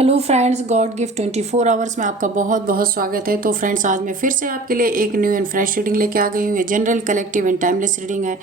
Hello friends, God gift 24 hours में आपका बहुत बहुत स्वागत है। तो फ्रेंड्स, आज मैं फिर से आपके लिए एक न्यू एंड फ्रेश रीडिंग लेके आ गई हूँ। ये general, collective and timeless reading है।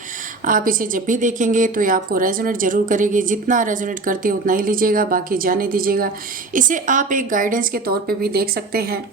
आप इसे जब भी देखेंगे तो ये आपको रेजोनेट जरूर करेगी। जितना रेजोनेट करती है उतना ही लीजिएगा, बाकी जाने दीजिएगा। इसे आप एक गाइडेंस के तौर पर भी देख सकते हैं।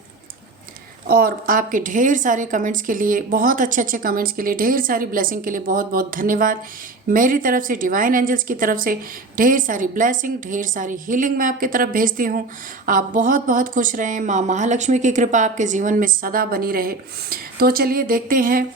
और आपके ढेर सारे कमेंट्स के लिए, बहुत अच्छे अच्छे कमेंट्स के लिए, ढेर सारी ब्लेसिंग के लिए बहुत बहुत धन्यवाद। मेरी तरफ से, डिवाइन एंजल्स की तरफ से ढेर सारी ब्लेसिंग, ढेर सारी हीलिंग मैं आपकी तरफ भेजती हूँ। आप बहुत बहुत खुश रहें। माँ महालक्ष्मी की कृपा आपके जीवन में सदा बनी रहे। तो चलिए देखते हैं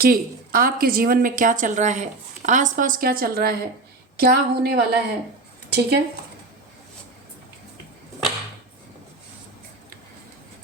कि आपके जीवन में क्या चल रहा है, आसपास क्या चल रहा है, क्या होने वाला है। ठीक है,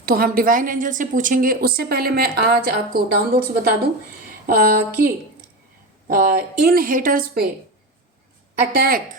तो हम डिवाइन एंजल से पूछेंगे। उससे पहले मैं आज आपको डाउनलोड्स बता दूं कि इन हेटर्स पे अटैक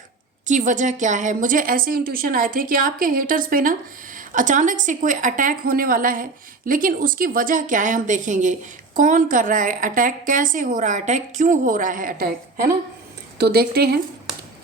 की वजह क्या है। मुझे ऐसे इंट्यूशन आए थे कि आपके हेटर्स पे ना अचानक से कोई अटैक होने वाला है, लेकिन उसकी वजह क्या है हम देखेंगे। कौन कर रहा है अटैक, कैसे हो रहा है अटैक, क्यों हो रहा है अटैक, है ना। तो देखते हैं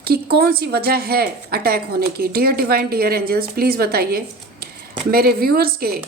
कि कौन सी वजह है अटैक होने की। Dear divine, dear angels, please बताइए। मेरे व्यूअर्स के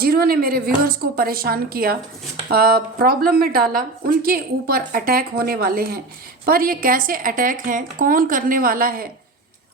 जिन्होंने मेरे व्यूअर्स को परेशान किया, प्रॉब्लम में डाला, उनके ऊपर अटैक होने वाले हैं। पर ये कैसे अटैक हैं, कौन करने वाला है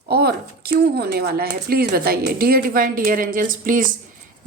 और क्यों होने वाला है, प्लीज़ बताइए। Dear divine, dear angels, please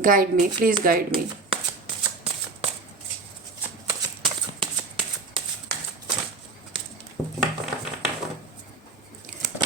guide me, please guide me.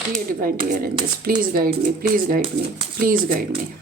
Dear divine, dear angels, please guide me, please guide me, please guide me.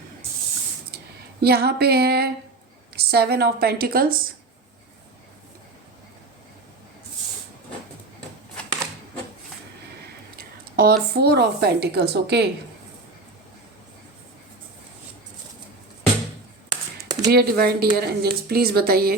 यहाँ पे है 7 ऑफ पेंटिकल्स, और 4 of pentacles. Okay, dear divine, dear angels, please बताइए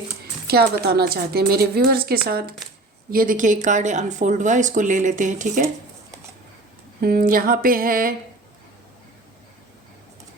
क्या बताना चाहते हैं मेरे व्यूअर्स के साथ। ये देखिए एक कार्ड अनफोल्ड हुआ, इसको ले लेते हैं। ठीक है, यहाँ पे है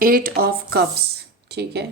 8 ऑफ कप्स। ठीक है,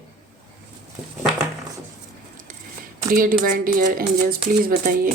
dear divine, dear angels, please बताइए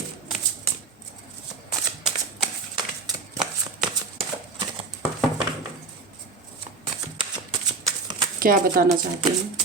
क्या बताना चाहते हैं,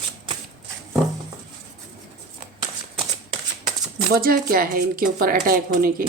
वजह क्या है इनके ऊपर अटैक होने की।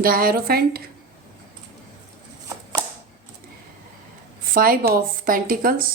The hierophant, 5 of pentacles,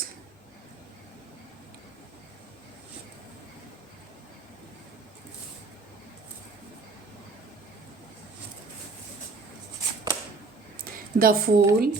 the fool,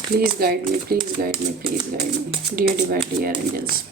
please guide me, please guide me, please guide me. Dear divine, dear angels,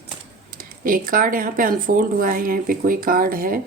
एक कार्ड यहाँ पे अनफोल्ड हुआ है। यहाँ पे कोई कार्ड है,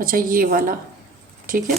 अच्छा ये वाला। ठीक है,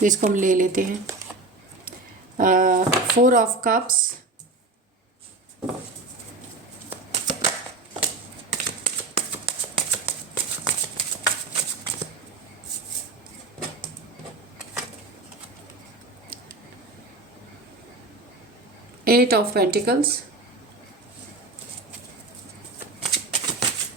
तो इसको हम ले लेते हैं। 4 ऑफ कप्स, 8 ऑफ पेंटिकल्स,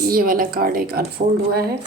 ये वाला कार्ड एक अनफोल्ड हुआ है,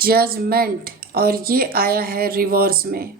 जजमेंट, और ये आया है रिवर्स में।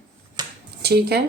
ठीक है,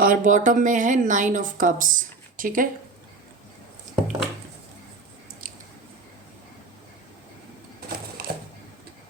और बॉटम में है 9 ऑफ कप्स। ठीक है,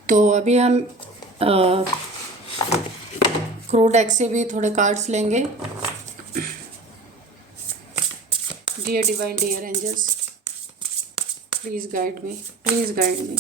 तो अभी हम क्रोडेक से भी थोड़े कार्ड्स लेंगे। Dear divine, dear angels, please guide me, please guide me.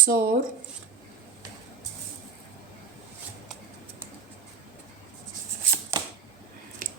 Sword,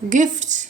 gifts,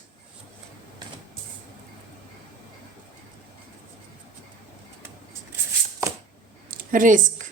risk.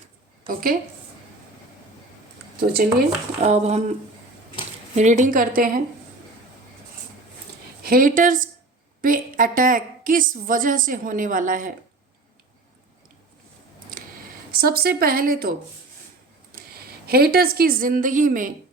Okay, तो चलिए अब हम रीडिंग करते हैं। हेटर्स पे अटैक किस वजह से होने वाला है? सबसे पहले तो हेटर्स की ज़िंदगी में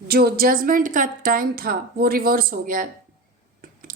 जो जजमेंट का टाइम था वो रिवर्स हो गया है।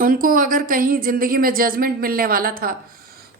उनको अगर कहीं ज़िंदगी में जजमेंट मिलने वाला था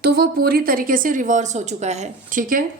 तो वो पूरी तरीके से रिवर्स हो चुका है। ठीक है,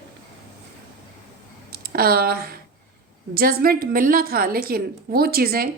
जजमेंट मिलना था लेकिन वो चीज़ें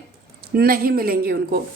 नहीं मिलेंगी उनको।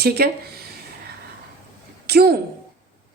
ठीक है, क्यों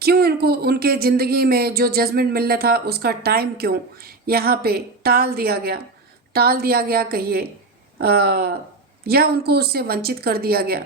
क्यों इनको उनके ज़िंदगी में जो जजमेंट मिलना था उसका टाइम क्यों यहाँ पे टाल दिया गया कहिए, या उनको उससे वंचित कर दिया गया?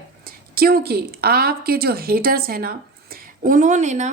क्योंकि आपके जो हेटर्स हैं ना, उन्होंने ना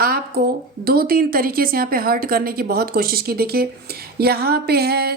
आपको दो तीन तरीके से यहाँ पे हर्ट करने की बहुत कोशिश की। देखिए यहाँ पे है,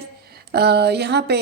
यहाँ पे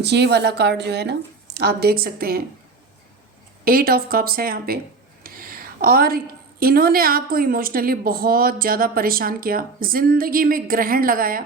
ये वाला कार्ड जो है ना आप देख सकते हैं, 8 ऑफ कप्स है यहाँ पे। और इन्होंने आपको इमोशनली बहुत ज़्यादा परेशान किया, ज़िंदगी में ग्रहण लगाया,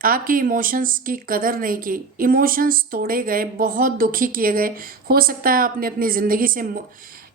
आपकी इमोशंस की कदर नहीं की, इमोशंस तोड़े गए, बहुत दुखी किए गए। हो सकता है आपने अपनी ज़िंदगी से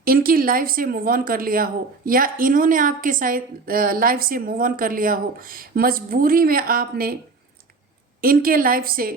इनकी लाइफ से मूव ऑन कर लिया हो, या इन्होंने आपके साथ लाइफ से मूव ऑन कर लिया हो। मजबूरी में आपने इनके लाइफ से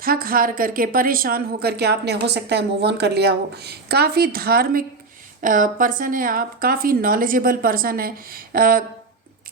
थक हार करके, परेशान होकर के आपने हो सकता है मूव ऑन कर लिया हो। काफ़ी धार्मिक पर्सन है आप, काफ़ी नॉलेजेबल पर्सन है,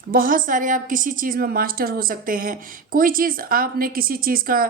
बहुत सारे आप किसी चीज़ में मास्टर हो सकते हैं, कोई चीज़ आपने किसी चीज़ का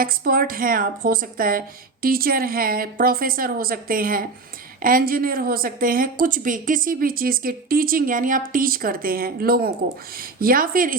एक्सपर्ट हैं आप, हो सकता है टीचर हैं, प्रोफेसर हो सकते हैं, इंजीनियर हो सकते हैं, कुछ भी किसी भी चीज़ के टीचिंग यानी आप टीच करते हैं लोगों को, या फिर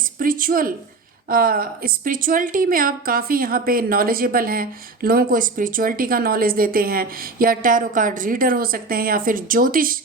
स्पिरिचुअलिटी में आप काफ़ी यहाँ पे नॉलेजेबल हैं, लोगों को स्पिरिचुअलिटी का नॉलेज देते हैं, या टैरो कार्ड रीडर हो सकते हैं, या फिर ज्योतिष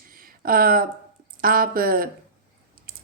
आप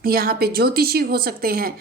यहाँ पे ज्योतिषी हो सकते हैं,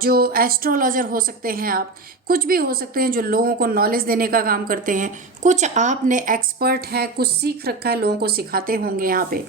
जो एस्ट्रोलॉजर हो सकते हैं, आप कुछ भी हो सकते हैं जो लोगों को नॉलेज देने का काम करते हैं। कुछ आपने एक्सपर्ट है, कुछ सीख रखा है, लोगों को सिखाते होंगे यहाँ पे।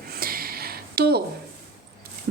तो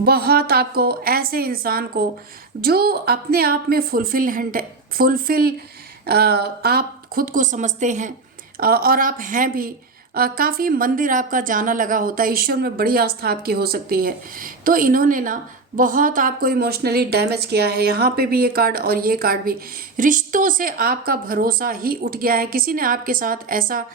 बहुत आपको ऐसे इंसान को जो अपने आप में फुलफिल आप खुद को समझते हैं, और आप हैं भी, काफ़ी मंदिर आपका जाना लगा होता है, ईश्वर में बड़ी आस्था आपकी हो सकती है। तो इन्होंने ना बहुत आपको इमोशनली डैमेज किया है। यहाँ पे भी ये कार्ड और ये कार्ड भी, रिश्तों से आपका भरोसा ही उठ गया है। किसी ने आपके साथ ऐसा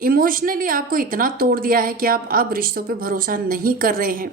इमोशनली आपको इतना तोड़ दिया है कि आप अब रिश्तों पे भरोसा नहीं कर रहे हैं,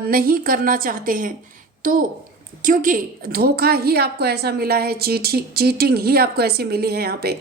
नहीं करना चाहते हैं। तो क्योंकि धोखा ही आपको ऐसा मिला है, चीटिंग ही आपको ऐसी मिली है यहाँ पे,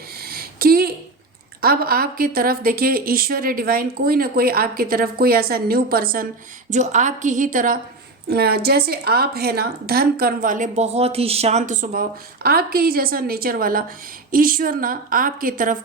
कि अब आपकी तरफ देखिए ईश्वर डिवाइन, कोई ना कोई आपकी तरफ कोई ऐसा न्यू पर्सन जो आपकी ही तरह, जैसे आप है ना धर्म कर्म वाले, बहुत ही शांत स्वभाव, आपके ही जैसा नेचर वाला ईश्वर ना आपकी तरफ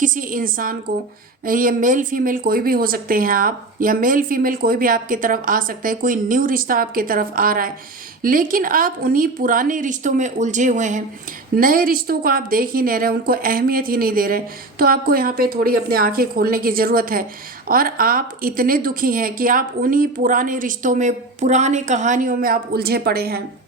किसी इंसान को, ये मेल फीमेल कोई भी हो सकते हैं आप, या मेल फीमेल कोई भी आपकी तरफ आ सकता है, कोई न्यू रिश्ता आपकी तरफ आ रहा है, लेकिन आप उन्हीं पुराने रिश्तों में उलझे हुए हैं। नए रिश्तों को आप देख ही नहीं रहे, उनको अहमियत ही नहीं दे रहे। तो आपको यहाँ पे थोड़ी अपनी आंखें खोलने की ज़रूरत है। और आप इतने दुखी हैं कि आप उन्हीं पुराने रिश्तों में, पुरानी कहानियों में आप उलझे पड़े हैं।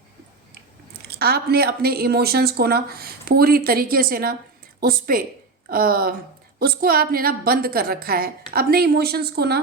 आपने अपने इमोशंस को ना पूरी तरीके से ना उस पर उसको आपने ना बंद कर रखा है, अपने इमोशंस को ना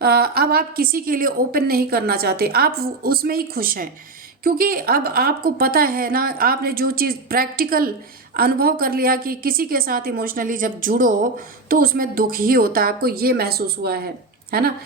अब आप किसी के लिए ओपन नहीं करना चाहते, आप उसमें ही खुश हैं। क्योंकि अब आपको पता है ना, आपने जो चीज़ प्रैक्टिकल अनुभव कर लिया कि किसी के साथ इमोशनली जब जुड़ो तो उसमें दुख ही होता है, आपको ये महसूस हुआ है ना।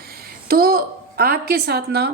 तो आपके साथ ना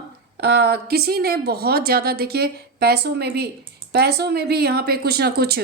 किसी ने बहुत ज़्यादा, देखिए पैसों में भी यहाँ पे कुछ ना कुछ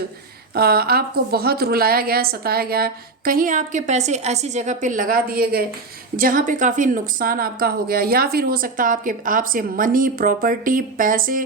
आपको बहुत रुलाया गया, सताया गया। कहीं आपके पैसे ऐसी जगह पे लगा दिए गए जहाँ पे काफ़ी नुकसान आपका हो गया, या फिर हो सकता है आपसे मनी, प्रॉपर्टी, पैसे,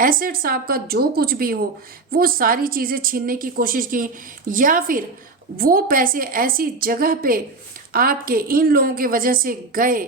एसेट्स, आपका जो कुछ भी हो वो सारी चीज़ें छीनने की कोशिश की, या फिर वो पैसे ऐसी जगह पे आपके इन लोगों की वजह से गए,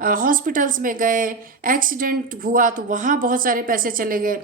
हॉस्पिटल्स में गए, एक्सीडेंट हुआ तो वहाँ बहुत सारे पैसे चले गए।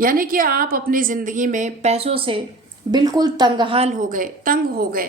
यानी कि आप अपनी ज़िंदगी में पैसों से बिल्कुल तंगहाल हो गए, तंग हो गए,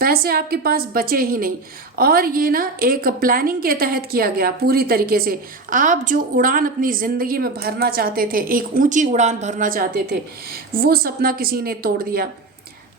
पैसे आपके पास बचे ही नहीं। और ये ना एक प्लानिंग के तहत किया गया पूरी तरीके से। आप जो उड़ान अपनी ज़िंदगी में भरना चाहते थे, एक ऊंची उड़ान भरना चाहते थे, वो सपना किसी ने तोड़ दिया,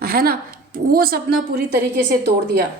है ना। वो सपना पूरी तरीके से तोड़ दिया।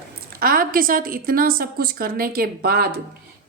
आपके साथ इतना सब कुछ करने के बाद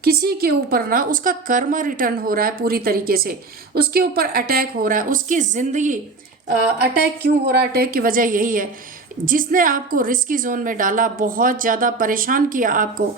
किसी के ऊपर ना उसका कर्मा रिटर्न हो रहा है पूरी तरीके से, उसके ऊपर अटैक हो रहा है, उसकी ज़िंदगी अटैक क्यों हो रहा है? अटैक की वजह यही है, जिसने आपको रिस्की जोन में डाला, बहुत ज़्यादा परेशान किया आपको,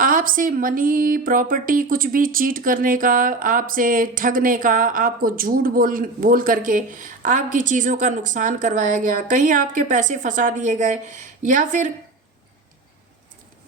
आपसे मनी प्रॉपर्टी कुछ भी चीट करने का, आपसे ठगने का, आपको झूठ बोल बोल करके आपकी चीज़ों का नुकसान करवाया गया, कहीं आपके पैसे फंसा दिए गए, या फिर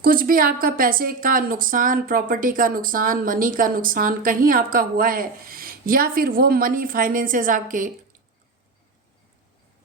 कुछ भी आपका पैसे का नुकसान, प्रॉपर्टी का नुकसान, मनी का नुकसान कहीं आपका हुआ है, या फिर वो मनी फाइनेंसेस आपके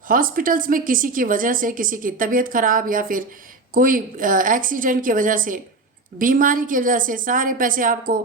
हॉस्पिटल्स में किसी की वजह से, किसी की तबीयत खराब या फिर कोई एक्सीडेंट की वजह से, बीमारी की वजह से सारे पैसे आपको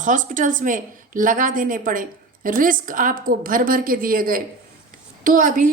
हॉस्पिटल्स में लगा देने पड़े, रिस्क आपको भर भर के दिए गए, तो अभी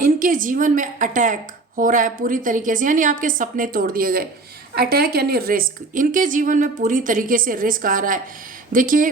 इनके जीवन में अटैक हो रहा है पूरी तरीके से, यानी आपके सपने तोड़ दिए गए। अटैक यानी रिस्क, इनके जीवन में पूरी तरीके से रिस्क आ रहा है। देखिए,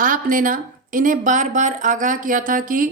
आपने ना इन्हें बार बार आगाह किया था कि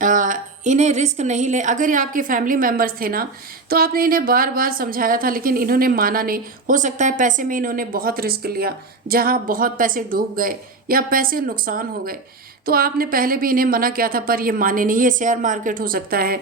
इन्हें रिस्क नहीं ले, अगर ये आपके फैमिली मेम्बर्स थे ना, तो आपने इन्हें बार बार समझाया था, लेकिन इन्होंने माना नहीं। हो सकता है पैसे में इन्होंने बहुत रिस्क लिया, जहां बहुत पैसे डूब गए या पैसे नुकसान हो गए, तो आपने पहले भी इन्हें मना किया था, पर ये माने नहीं। ये शेयर मार्केट हो सकता है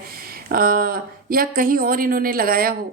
या कहीं और इन्होंने लगाया हो,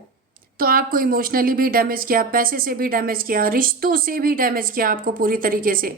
तो आपको इमोशनली भी डैमेज किया, पैसे से भी डैमेज किया, रिश्तों से भी डैमेज किया आपको पूरी तरीके से,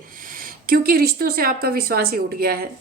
क्योंकि रिश्तों से आपका विश्वास ही उठ गया है।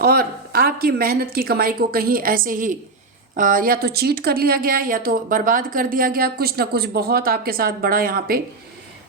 और आपकी मेहनत की कमाई को कहीं ऐसे ही या तो चीट कर लिया गया, या तो बर्बाद कर दिया गया, कुछ ना कुछ बहुत आपके साथ बड़ा यहाँ पे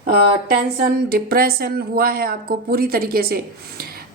टेंशन, डिप्रेशन हुआ है आपको पूरी तरीके से।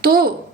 तो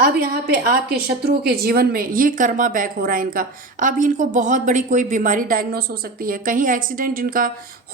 अब यहाँ पे आपके शत्रुओं के जीवन में ये कर्मा बैक हो रहा है इनका। अब इनको बहुत बड़ी कोई बीमारी डायग्नोस हो सकती है, कहीं एक्सीडेंट इनका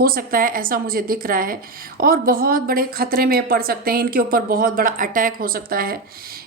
हो सकता है, ऐसा मुझे दिख रहा है, और बहुत बड़े खतरे में पड़ सकते हैं, इनके ऊपर बहुत बड़ा अटैक हो सकता है।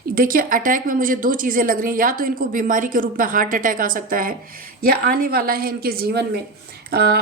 देखिए, अटैक में मुझे दो चीज़ें लग रही हैं, या तो इनको बीमारी के रूप में हार्ट अटैक आ सकता है, या आने वाला है इनके जीवन में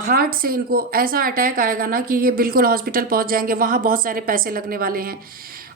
हार्ट से इनको ऐसा अटैक आएगा ना कि ये बिल्कुल हॉस्पिटल पहुँच जाएंगे, वहाँ बहुत सारे पैसे लगने वाले हैं।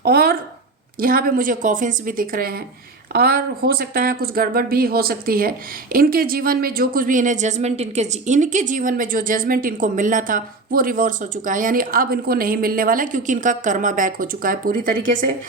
और यहाँ पे मुझे कॉफिन्स भी दिख रहे हैं, और हो सकता है कुछ गड़बड़ भी हो सकती है इनके जीवन में। जो कुछ भी इन्हें जजमेंट, इनके जीवन में जो जजमेंट इनको मिलना था वो रिवर्स हो चुका है, यानी अब इनको नहीं मिलने वाला, क्योंकि इनका कर्मा बैक हो चुका है पूरी तरीके से।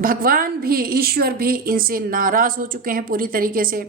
भगवान भी, ईश्वर भी इनसे नाराज़ हो चुके हैं पूरी तरीके से।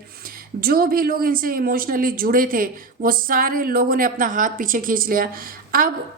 जो भी लोग इनसे इमोशनली जुड़े थे, वो सारे लोगों ने अपना हाथ पीछे खींच लिया। अब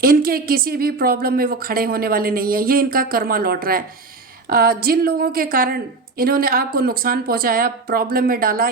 इनके किसी भी प्रॉब्लम में वो खड़े होने वाले नहीं है, ये इनका कर्मा लौट रहा है। जिन लोगों के कारण इन्होंने आपको नुकसान पहुंचाया, प्रॉब्लम में डाला,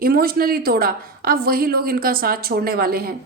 इमोशनली तोड़ा, अब वही लोग इनका साथ छोड़ने वाले हैं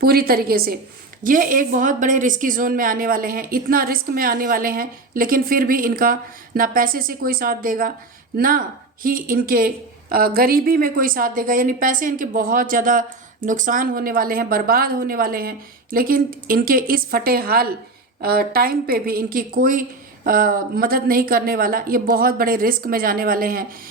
पूरी तरीके से। ये एक बहुत बड़े रिस्की जोन में आने वाले हैं, इतना रिस्क में आने वाले हैं, लेकिन फिर भी इनका ना पैसे से कोई साथ देगा, ना ही इनके गरीबी में कोई साथ देगा, यानी पैसे इनके बहुत ज़्यादा नुकसान होने वाले हैं, बर्बाद होने वाले हैं, लेकिन इनके इस फटे हाल टाइम पे भी इनकी कोई मदद नहीं करने वाला। ये बहुत बड़े रिस्क में जाने वाले हैं,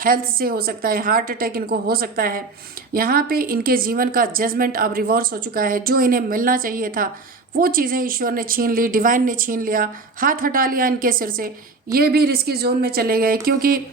हेल्थ से हो सकता है, हार्ट अटैक इनको हो सकता है। यहाँ पे इनके जीवन का जजमेंट अब रिवर्स हो चुका है, जो इन्हें मिलना चाहिए था वो चीज़ें ईश्वर ने छीन ली, डिवाइन ने छीन लिया, हाथ हटा लिया इनके सिर से। ये भी रिस्की जोन में चले गए, क्योंकि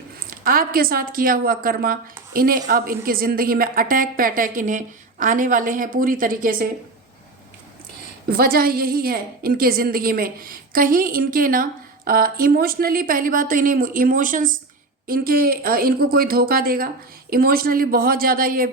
आपके साथ किया हुआ कर्मा इन्हें अब इनकी ज़िंदगी में अटैक पे अटैक इन्हें आने वाले हैं पूरी तरीके से। वजह यही है इनके ज़िंदगी में, कहीं इनके ना इमोशनली, पहली बात तो इन्हें इमोशंस, इनको कोई धोखा देगा, इमोशनली बहुत ज़्यादा ये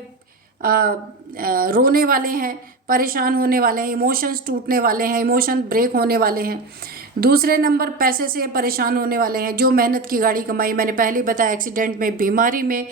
रोने वाले हैं, परेशान होने वाले हैं, इमोशंस टूटने वाले हैं, इमोशन ब्रेक होने वाले हैं। दूसरे नंबर, पैसे से परेशान होने वाले हैं। जो मेहनत की गाड़ी कमाई, मैंने पहले बताया, एक्सीडेंट में, बीमारी में,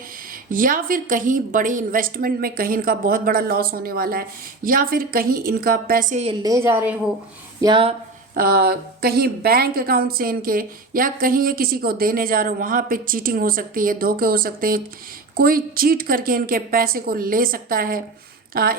या फिर कहीं बड़े इन्वेस्टमेंट में कहीं इनका बहुत बड़ा लॉस होने वाला है, या फिर कहीं इनका पैसे ये ले जा रहे हो, या कहीं बैंक अकाउंट से इनके, या कहीं ये किसी को देने जा रहे हो, वहाँ पे चीटिंग हो सकती है, धोखे हो सकते हैं, कोई चीट करके इनके पैसे को ले सकता है।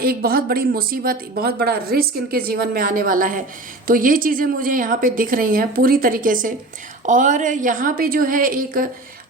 एक बहुत बड़ी मुसीबत, बहुत बड़ा रिस्क इनके जीवन में आने वाला है। तो ये चीज़ें मुझे यहाँ पे दिख रही हैं पूरी तरीके से। और यहाँ पे जो है एक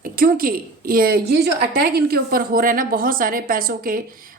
क्योंकि ये जो अटैक इनके ऊपर हो रहा है ना, बहुत सारे पैसों के,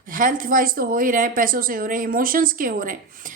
हेल्थ वाइज तो हो ही रहे हैं, पैसों से हो रहे हैं, इमोशंस के हो रहे हैं।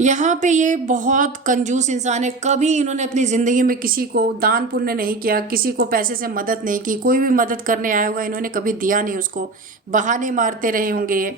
यहाँ पे ये बहुत कंजूस इंसान है। कभी इन्होंने अपनी ज़िंदगी में किसी को दान पुण्य नहीं किया, किसी को पैसे से मदद नहीं की, कोई भी मदद करने आया होगा इन्होंने कभी दिया नहीं उसको, बहाने मारते रहे होंगे ये।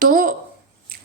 तो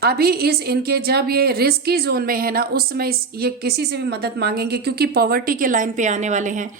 अभी इस इनके जब ये रिस्की जोन में है ना, उस समय ये किसी से भी मदद मांगेंगे, क्योंकि पॉवर्टी के लाइन पे आने वाले हैं।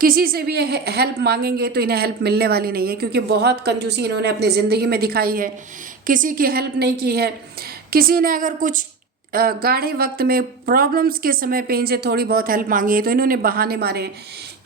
किसी से भी ये हेल्प मांगेंगे तो इन्हें हेल्प मिलने वाली नहीं है, क्योंकि बहुत कंजूसी इन्होंने अपनी ज़िंदगी में दिखाई है, किसी की हेल्प नहीं की है। किसी ने अगर कुछ गाढ़े वक्त में प्रॉब्लम्स के समय पे इनसे थोड़ी बहुत हेल्प मांगी है तो इन्होंने बहाने मारे हैं,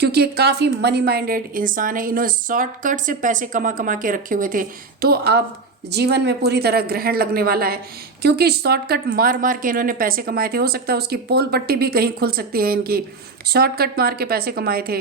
क्योंकि ये काफ़ी मनी माइंडेड इंसान है। इन्होंने शॉर्टकट से पैसे कमा कमा के रखे हुए थे, तो अब जीवन में पूरी तरह ग्रहण लगने वाला है, क्योंकि शॉर्टकट मार मार के इन्होंने पैसे कमाए थे। हो सकता है उसकी पोल पट्टी भी कहीं खुल सकती है इनकी, शॉर्टकट मार के पैसे कमाए थे।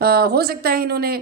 हो सकता है इन्होंने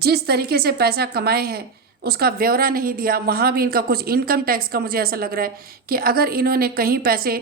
जिस तरीके से पैसा कमाए हैं उसका ब्यौरा नहीं दिया, वहाँ भी इनका कुछ इनकम टैक्स का मुझे ऐसा लग रहा है कि अगर इन्होंने कहीं पैसे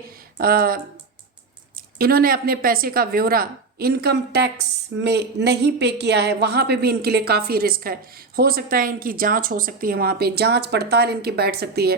इन्होंने अपने पैसे का ब्यौरा इनकम टैक्स में नहीं पे किया है, वहाँ पे भी इनके लिए काफ़ी रिस्क है। हो सकता है इनकी जांच हो सकती है, वहाँ पे जांच पड़ताल इनकी बैठ सकती है,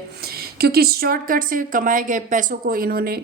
क्योंकि शॉर्टकट से कमाए गए पैसों को इन्होंने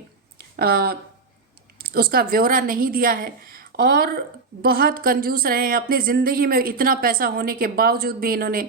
उसका ब्यौरा नहीं दिया है और बहुत कंजूस रहे हैं। अपनी ज़िंदगी में इतना पैसा होने के बावजूद भी इन्होंने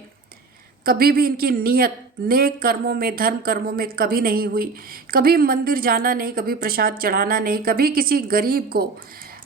कभी भी, इनकी नीयत नेक कर्मों में, धर्म कर्मों में कभी नहीं हुई। कभी मंदिर जाना नहीं, कभी प्रसाद चढ़ाना नहीं, कभी किसी गरीब को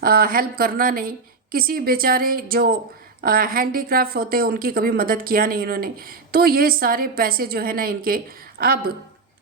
हेल्प करना नहीं, किसी बेचारे जो हैंडीक्राफ्ट होते हैं उनकी कभी मदद किया नहीं इन्होंने। तो ये सारे पैसे जो है ना इनके अब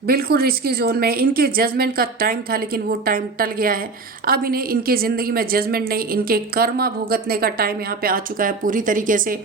बिल्कुल रिस्की जोन में। इनके जजमेंट का टाइम था लेकिन वो टाइम टल गया है। अब इन्हें इनके ज़िंदगी में जजमेंट नहीं, इनके कर्मा भुगतने का टाइम यहाँ पे आ चुका है पूरी तरीके से।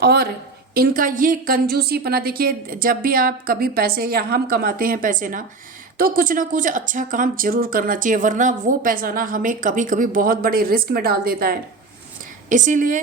और इनका ये कंजूसीपना देखिए, जब भी आप कभी पैसे या हम कमाते हैं पैसे ना, तो कुछ ना कुछ अच्छा काम जरूर करना चाहिए, वरना वो पैसा ना हमें कभी कभी बहुत बड़े रिस्क में डाल देता है। इसीलिए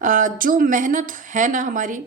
जो मेहनत है ना हमारी,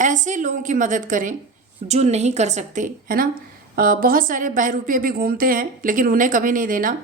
ऐसे लोगों की मदद करें जो नहीं कर सकते, है ना। बहुत सारे बहरूपे भी घूमते हैं लेकिन उन्हें कभी नहीं देना।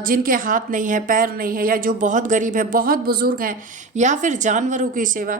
जिनके हाथ नहीं है, पैर नहीं है, या जो बहुत गरीब है, बहुत बुजुर्ग हैं, या फिर जानवरों की सेवा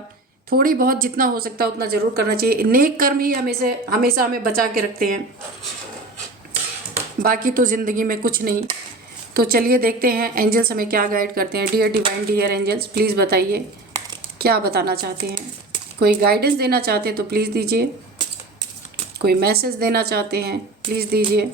थोड़ी बहुत जितना हो सकता है उतना ज़रूर करना चाहिए। नेक कर्म ही हमेशा हमेशा हमें बचा के रखते हैं, बाकी तो ज़िंदगी में कुछ नहीं। तो चलिए देखते हैं एंजल्स हमें क्या गाइड करते हैं। Dear divine, dear angels, please बताइए क्या बताना चाहते हैं। कोई गाइडेंस देना चाहते हैं तो प्लीज़ दीजिए, कोई मैसेज देना चाहते हैं प्लीज़ दीजिए।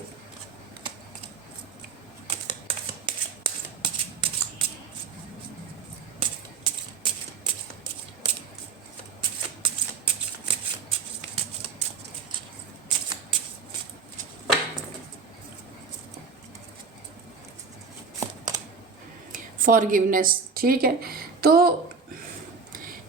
फॉरगिवनेस, ठीक है। तो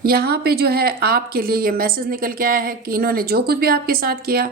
यहाँ पे जो है आपके लिए ये मैसेज निकल के आया है कि इन्होंने जो कुछ भी आपके साथ किया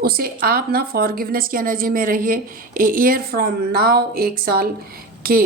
उसे आप ना फॉरगिवनेस की एनर्जी में रहिए। ए ईयर फ्रॉम नाउ, 1 साल के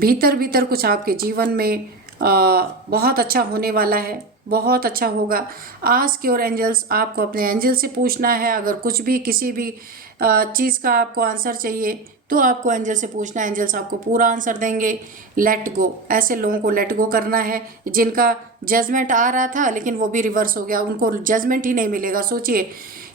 भीतर भीतर कुछ आपके जीवन में बहुत अच्छा होने वाला है, बहुत अच्छा होगा। आस्क योर एंजल्स, आपको अपने एंजल से पूछना है। अगर कुछ भी किसी भी चीज़ का आपको आंसर चाहिए तो आपको एंजल से पूछना है, एंजल्स आपको पूरा आंसर देंगे। लेट गो, ऐसे लोगों को लेट गो करना है जिनका जजमेंट आ रहा था लेकिन वो भी रिवर्स हो गया, उनको जजमेंट ही नहीं मिलेगा। सोचिए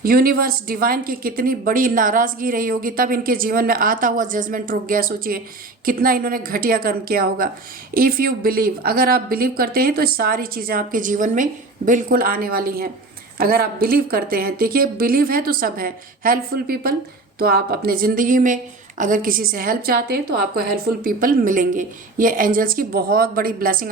यूनिवर्स डिवाइन की कितनी बड़ी नाराज़गी रही होगी, तब इनके जीवन में आता हुआ जजमेंट रुक गया। सोचिए कितना इन्होंने घटिया कर्म किया होगा। इफ़ यू बिलीव, अगर आप बिलीव करते हैं तो सारी चीज़ें आपके जीवन में बिल्कुल आने वाली हैं। अगर आप बिलीव करते हैं, देखिए बिलीव है तो सब है। हेल्पफुल पीपल, तो आप अपने ज़िंदगी में अगर किसी से हेल्प चाहते हैं तो आपको हेल्पफुल पीपल मिलेंगे। ये एंजल्स की बहुत बड़ी ब्लेसिंग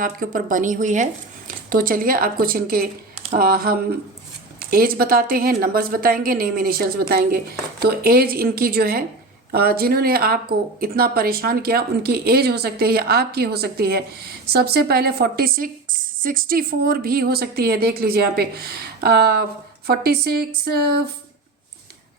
आपके ऊपर बनी हुई है। तो चलिए अब कुछ इनके हम एज बताते हैं, नंबर्स बताएंगे, नेम इनिशियल्स बताएंगे। तो एज इनकी जो है, जिन्होंने आपको इतना परेशान किया उनकी एज हो सकती है या आपकी हो सकती है। सबसे पहले 46, 64 भी हो सकती है। देख लीजिए यहाँ पे 46,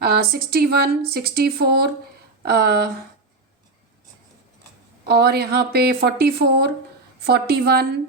61, 64 और यहाँ पे 44, 41,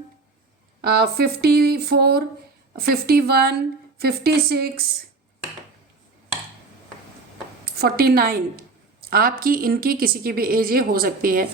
54, 51, 56, 49, आपकी इनकी किसी की भी एज ये हो सकती है।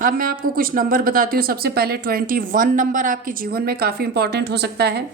अब मैं आपको कुछ नंबर बताती हूँ। सबसे पहले 21 नंबर आपके जीवन में काफ़ी इंपॉर्टेंट हो सकता है,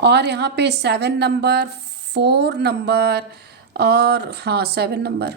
और यहाँ पे 7 नंबर, 4 नंबर, और हाँ 7 नंबर,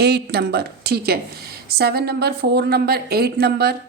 8 नंबर, ठीक है, 7 नंबर, 4 नंबर, 8 नंबर,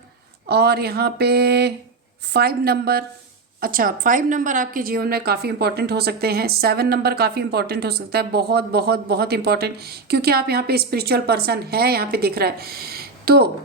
और यहाँ पे 5 नंबर। अच्छा, 5 नंबर आपके जीवन में काफ़ी इंपॉर्टेंट हो सकते हैं। 7 नंबर काफ़ी इंपॉर्टेंट हो सकता है, बहुत बहुत बहुत इंपॉर्टेंट, क्योंकि आप यहाँ पे स्पिरिचुअल पर्सन है, यहाँ पे दिख रहा है। तो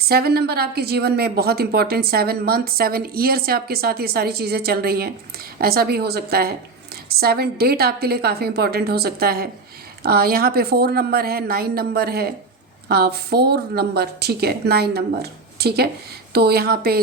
7 नंबर आपके जीवन में बहुत इंपॉर्टेंट, 7 मंथ, 7 ईयर से आपके साथ ये सारी चीज़ें चल रही हैं, ऐसा भी हो सकता है। 7 डेट आपके लिए काफ़ी इंपॉर्टेंट हो सकता है। यहाँ पे 4 नंबर है, 9 नंबर है, 4 नंबर, ठीक है, 9 नंबर, ठीक है। तो यहाँ पे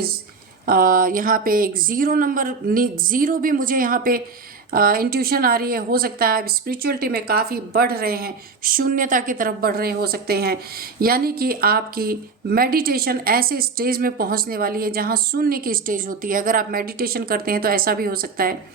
एक 0 नंबर, 0 भी मुझे यहाँ पे इंट्यूशन आ रही है। हो सकता है आप स्पिरिचुअलिटी में काफ़ी बढ़ रहे हैं, शून्यता की तरफ बढ़ रहे हो सकते हैं, यानी कि आपकी मेडिटेशन ऐसे स्टेज में पहुंचने वाली है जहां शून्य की स्टेज होती है। अगर आप मेडिटेशन करते हैं तो ऐसा भी हो सकता है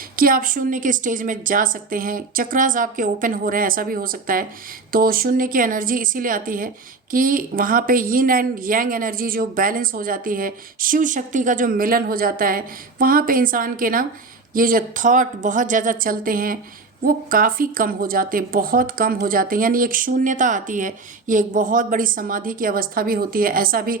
कि आप शून्य के स्टेज में जा सकते हैं, चक्रास आपके ओपन हो रहे हैं, ऐसा भी हो सकता है। तो शून्य की एनर्जी इसीलिए आती है कि वहाँ पे यिन एंड यांग एनर्जी जो बैलेंस हो जाती है, शिव शक्ति का जो मिलन हो जाता है, वहाँ पे इंसान के ना ये जो थॉट बहुत ज़्यादा चलते हैं वो काफ़ी कम हो जाते हैं, बहुत कम हो जाते हैं, यानी एक शून्यता आती है। ये एक बहुत बड़ी समाधि की अवस्था भी होती है। ऐसा भी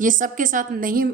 ये सबके साथ नहीं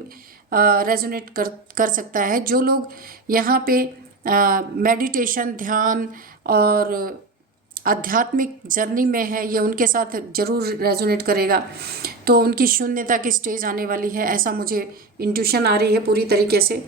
रेजोनेट कर सकता है। जो लोग यहाँ पे मेडिटेशन, ध्यान और आध्यात्मिक जर्नी में है, ये उनके साथ ज़रूर रेजोनेट करेगा। तो उनकी शून्यता की स्टेज आने वाली है, ऐसा मुझे इंट्यूशन आ रही है पूरी तरीके से।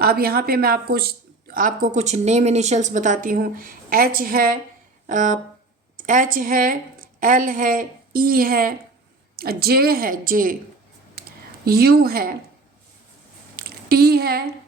अब यहाँ पे मैं आपको कुछ नेम इनिशियल्स बताती हूँ। एच है, एल है, ई है, जे, यू है, टी है,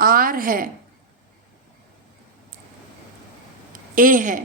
आर है, ए है।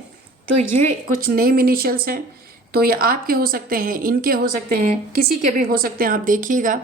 तो ये कुछ नेम इनिशियल्स हैं। तो ये आपके हो सकते हैं, इनके हो सकते हैं, किसी के भी हो सकते हैं। आप देखिएगा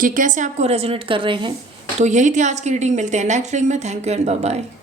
कि कैसे आपको रेजोनेट कर रहे हैं। तो यही थी आज की रीडिंग। मिलते हैं नेक्स्ट रीडिंग में। Thank you and bye bye.